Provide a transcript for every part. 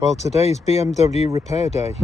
Well, today's BMW repair day.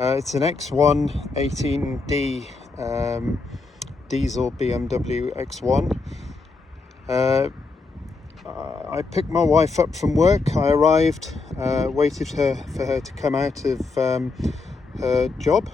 It's an X1 18D diesel BMW X1. I picked my wife up from work. I arrived, waited for her to come out of her job,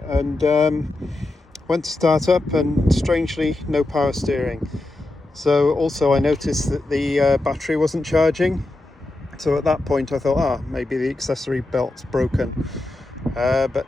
and went to start up, and strangely no power steering. So also I noticed that the battery wasn't charging. So at that point I thought, maybe the accessory belt's broken. But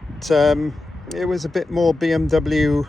it was a bit more BMW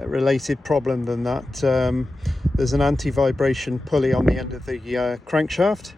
related problem than that. There's an anti-vibration pulley on the end of the crankshaft,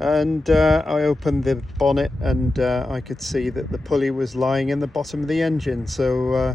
and I opened the bonnet, and I could see that the pulley was lying in the bottom of the engine. So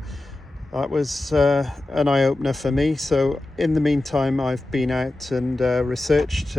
that was an eye-opener for me. So in the meantime, I've been out and researched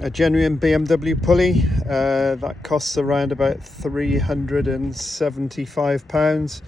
a genuine BMW pulley that costs around about £375.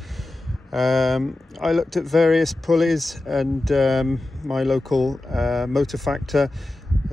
I looked at various pulleys, and my local motor factor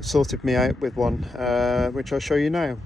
sorted me out with one, which I'll show you now.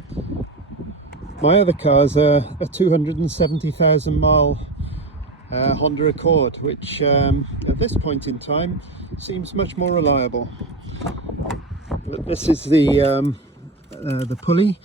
My other car's a 270,000 mile Honda Accord, which at this point in time seems much more reliable. But this is the pulley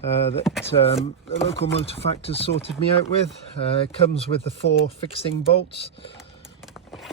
that the local motor factor sorted me out with. It comes with the 4 fixing bolts,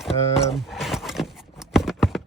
and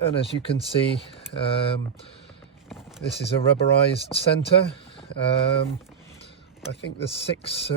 as you can see, this is a rubberized center. I think there's six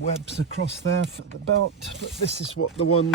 webs across there for the belt, but this is what the one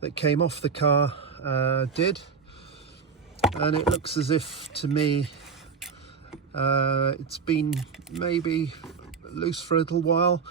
that came off the car did, and it looks as if, to me, it's been maybe loose for a little while.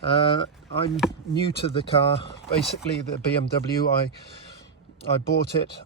I'm new to the car, basically the BMW. I bought it,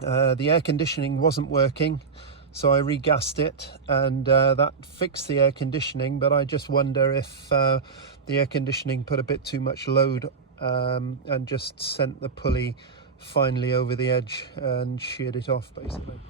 the air conditioning wasn't working, so I regassed it, and that fixed the air conditioning, but I just wonder if the air conditioning put a bit too much load and just sent the pulley finally over the edge and sheared it off, basically.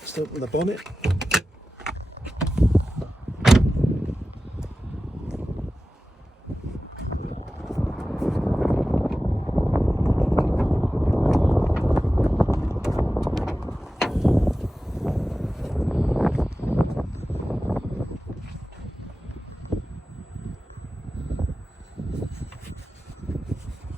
Just open the bonnet.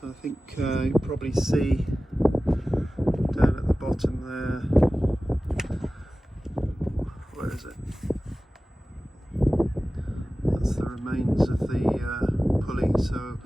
So I think you probably see down at the bottom there, where is it? That's the remains of the pulley. So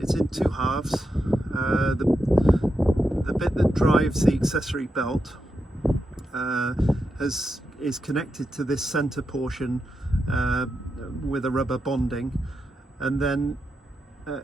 it's in 2 halves. The bit that drives the accessory belt is connected to this center portion with a rubber bonding, and then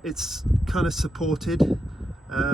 it's kind of supported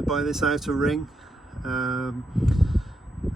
by this outer ring, and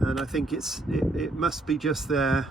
I think it must be just there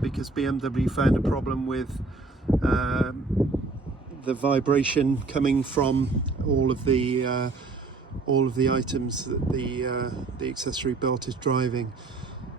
because BMW found a problem with the vibration coming from all of the items that the accessory belt is driving.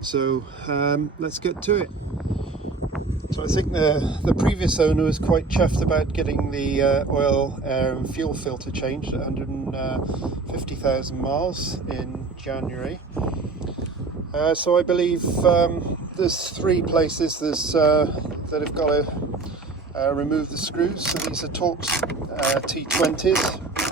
So let's get to it. So I think the previous owner was quite chuffed about getting the oil, air and fuel filter changed at 150,000 miles in January. So I believe there's 3 places that have got to remove the screws. So these are Torx T20s.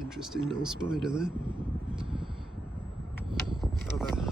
Interesting little spider there.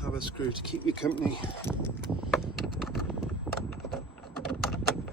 Have a screw to keep you company.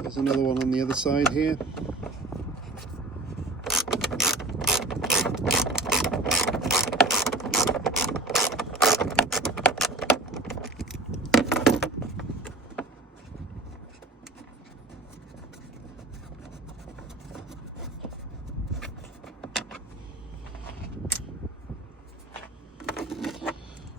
There's another one on the other side here.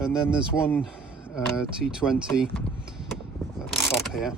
And then there's one T20 at the top here.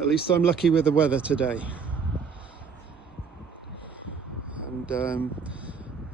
At least I'm lucky with the weather today. And the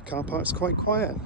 car park's quite quiet.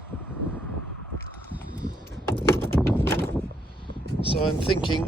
So I'm thinking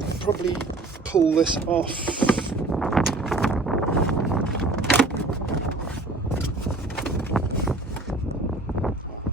I'll probably pull this off.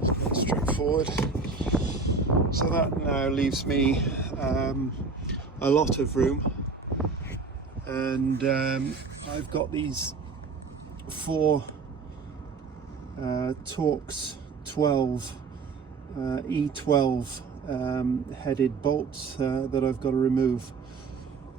It's going straight forward. So that now leaves me a lot of room. And I've got these 4 Torx 12 E12 headed bolts that I've got to remove,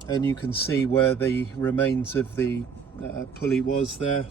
and you can see where the remains of the pulley was there.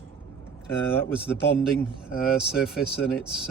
That was the bonding surface, and it's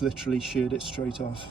literally sheared it straight off.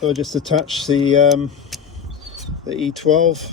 So I just attach the E12,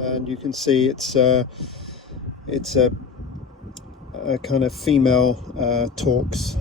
and you can see it's a kind of female Torx.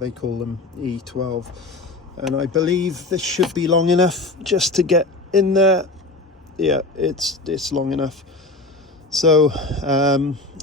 They call them E12, and I believe this should be long enough just to get in there. Yeah, it's long enough. So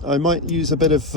I might use a bit of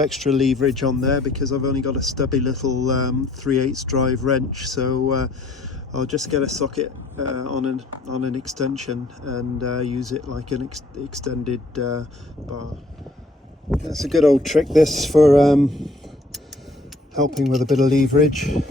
extra leverage on there because I've only got a stubby little 3/8 drive wrench. So I'll just get a socket on an extension and use it like an extended bar. That's a good old trick, this, for helping with a bit of leverage.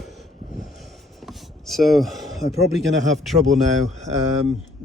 So I'm probably going to have trouble now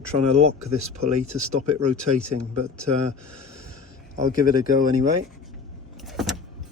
trying to lock this pulley to stop it rotating, but I'll give it a go anyway.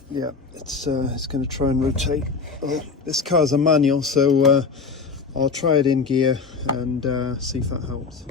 Yeah, it's going to try and rotate. Oh, this car's a manual, so I'll try it in gear and see if that helps.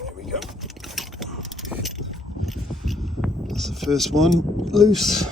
There we go. That's the first one loose.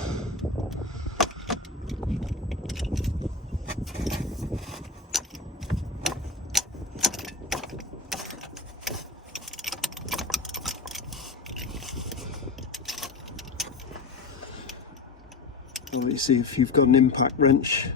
Obviously, if you've got an impact wrench,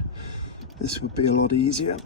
this would be a lot easier.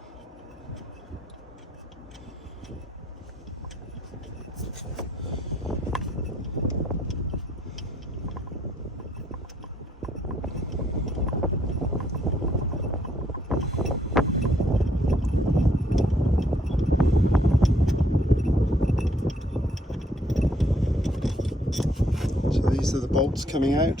These are the bolts coming out.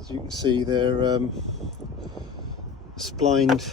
As you can see, they're splined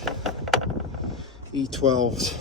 E12s.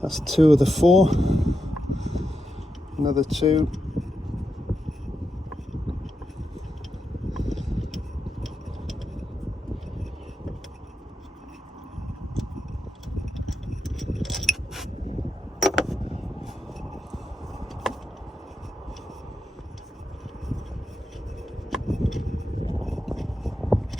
That's 2 of the 4. Another 2.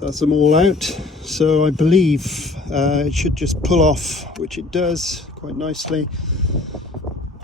That's them all out. so I believe it should just pull off, which it does quite nicely.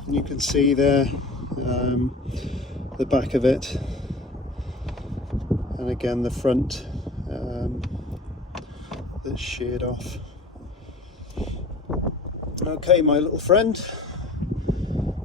And you can see there the back of it, and again the front that's sheared off. Okay, my little friend,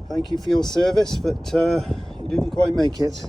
thank you for your service, but you didn't quite make it.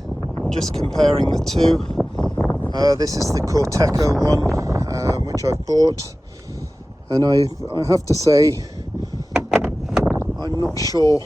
Just comparing the two, this is the Corteco one, which I've bought, and I have to say I'm not sure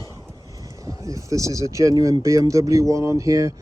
if this is a genuine BMW one on here,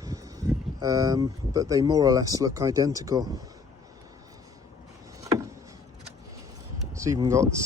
but they more or less look identical. It's even got the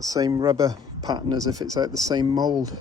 same rubber pattern as if it's out the same mould.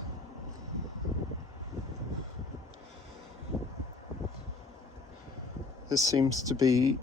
This seems to be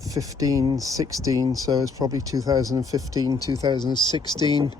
15, 16, so it's probably 2015, 2016.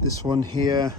This one here,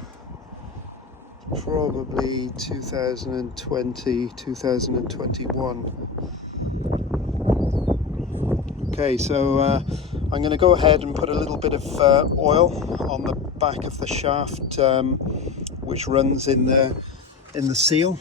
probably 2020, 2021. Okay, so I'm going to go ahead and put a little bit of oil on the back of the shaft, which runs in the seal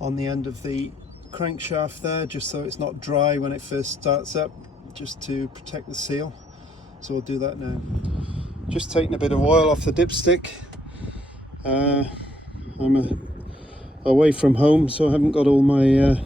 on the end of the crankshaft there, just so it's not dry when it first starts up, just to protect the seal. So we'll do that now. Just taking a bit of oil off the dipstick. I'm away from home, so I haven't got all my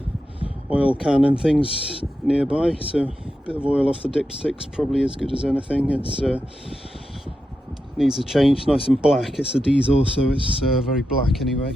oil can and things nearby, so a bit of oil off the dipstick's probably as good as anything. It's needs a change, nice and black. It's a diesel, so it's very black anyway.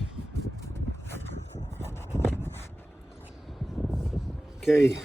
Okay,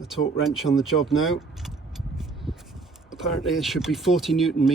the torque wrench on the job now. Apparently it should be 40 newton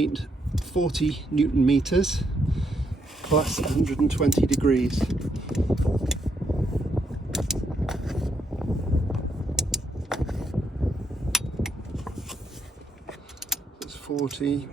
meters plus 120 degrees. It's 40.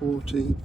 $40.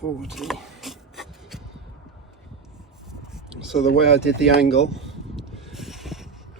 $40. So the way I did the angle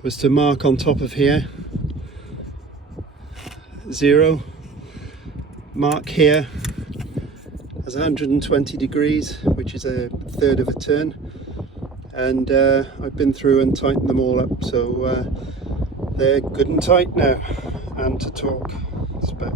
was to mark on top of here 0, mark here as 120 degrees, which is a third of a turn, and I've been through and tightened them all up, so they're good and tight now, and to torque spec.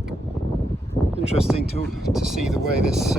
Interesting to see the way this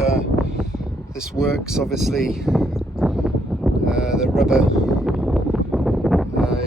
works. Obviously the rubber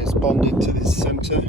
is bonded to this center,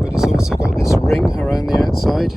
but it's also got this ring around the outside,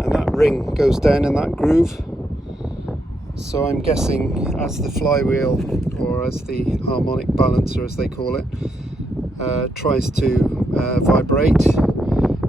and that ring goes down in that groove. So I'm guessing as the flywheel, or as the harmonic balancer as they call it, tries to vibrate,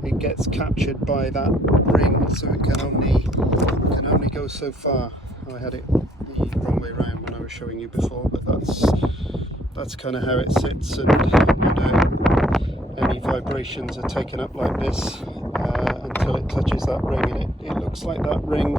it gets captured by that ring, so it can only go so far. I had it the wrong way around when I was showing you before, but that's kind of how it sits, and no doubt any vibrations are taken up like this until it touches that ring, and it looks like that ring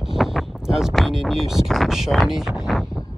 has been in use because it's shiny,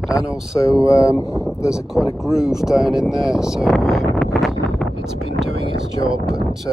and also there's quite a groove down in there, so it's been doing its job, but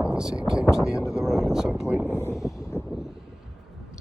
obviously it came to the end of the road at some point.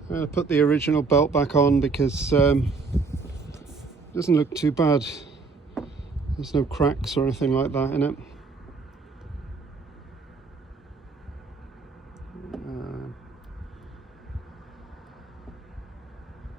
I'm going to put the original belt back on because it doesn't look too bad. There's no cracks or anything like that in it.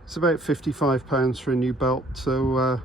It's about £55 for a new belt, so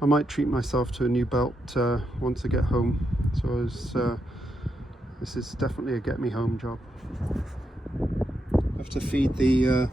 I might treat myself to a new belt once I get home. So I was This is definitely a get me home job. I have to feed the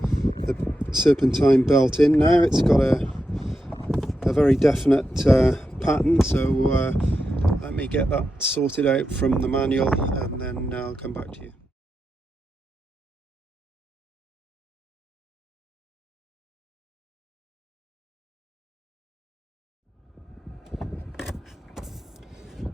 serpentine belt in now. It's got a very definite pattern, so let me get that sorted out from the manual and then I'll come back to you.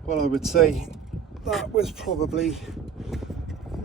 Well, I would say that was probably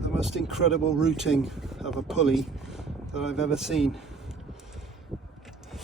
the most incredible routing of a pulley that I've ever seen.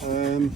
The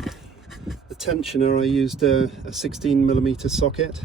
tensioner, I used a 16mm socket.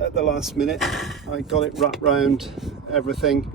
At the last minute I got it wrapped round everything,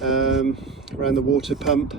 around the water pump,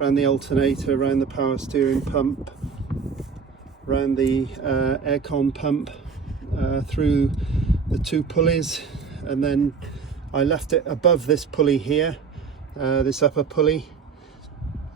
around the alternator, around the power steering pump, around the aircon pump, through the two pulleys, and then I left it above this pulley here, this upper pulley.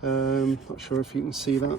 Not sure if you can see that.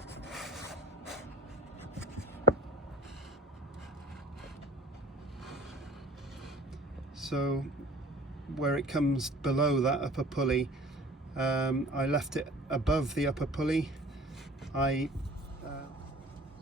So where it comes below that upper pulley, I left it above the upper pulley.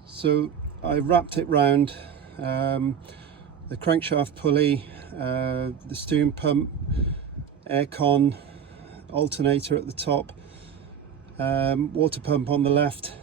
So I wrapped it round the crankshaft pulley, the steering pump, aircon, alternator at the top, water pump on the left,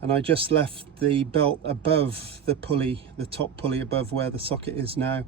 and I just left the belt above the pulley, the top pulley above where the socket is now,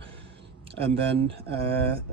and then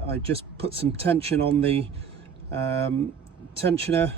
I just put some tension on the tensioner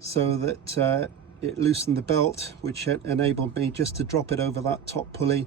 so that it loosened the belt, which enabled me just to drop it over that top pulley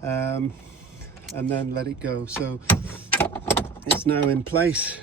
and then let it go. So it's now in place,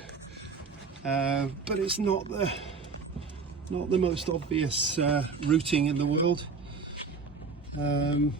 but it's not the most obvious routing in the world. I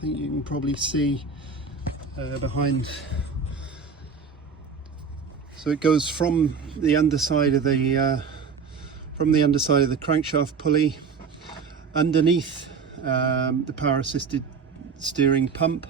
think you can probably see behind. So it goes from the underside of the crankshaft pulley underneath the power assisted steering pump,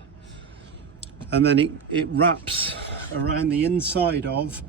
and then it wraps around the inside of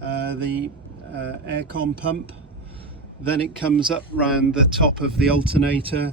the aircon pump. Then it comes up round the top of the alternator,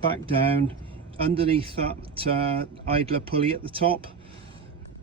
back down underneath that idler pulley at the top,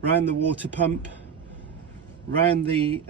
round the water pump, round the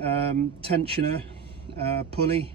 tensioner pulley,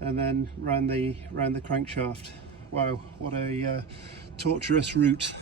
and then round the crankshaft. Wow, what a torturous route.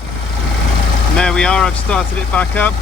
And there we are, I've started it back up.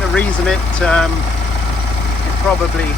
The reason it probably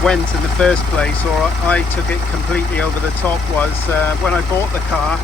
went in the first place, or I took it completely over the top, was when I bought the car,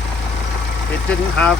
it didn't have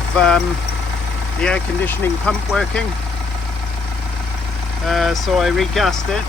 the air conditioning pump working, so I regassed it.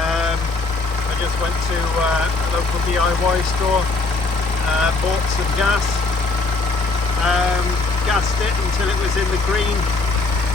I just went to a local DIY store, bought some gas, gassed it until it was in the green.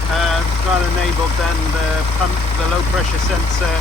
That enabled then the low pressure sensor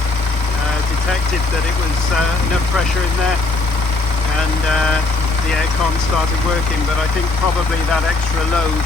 detected that it was enough pressure in there, and the aircon started working. But I think probably that extra load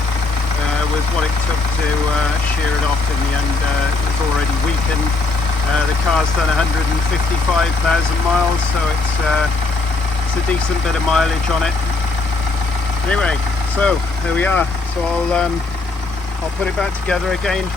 was what it took to shear it off in the end. It was already weakened. The car's done 155,000 miles, so it's a decent bit of mileage on it. Anyway, so there we are. So I'll put it back together again.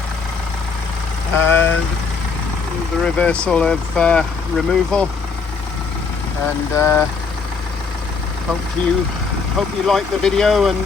The reversal of removal, and hope you like the video, and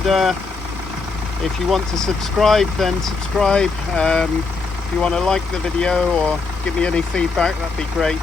if you want to subscribe, then subscribe. If you want to like the video or give me any feedback, that'd be great.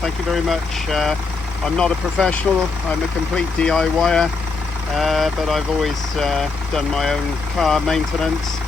Thank you very much. I'm not a professional, I'm a complete DIYer, but I've always done my own car maintenance,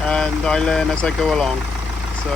and I learn as I go along. So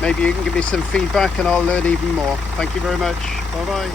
maybe you can give me some feedback and I'll learn even more. Thank you very much. Bye bye.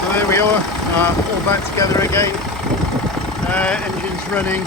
So there we are, all back together again. Engine's running,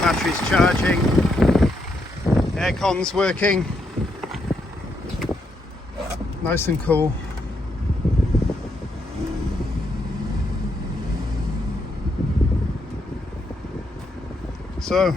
battery's charging, aircon's working, nice and cool. So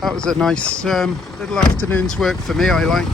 that was a nice little afternoon's work for me. I like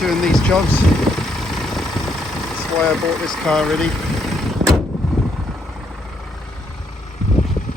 doing these jobs. That's why I bought this car really.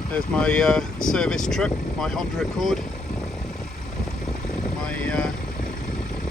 There's my service truck, my Honda Accord, my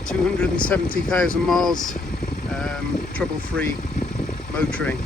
270,000 miles trouble-free motoring.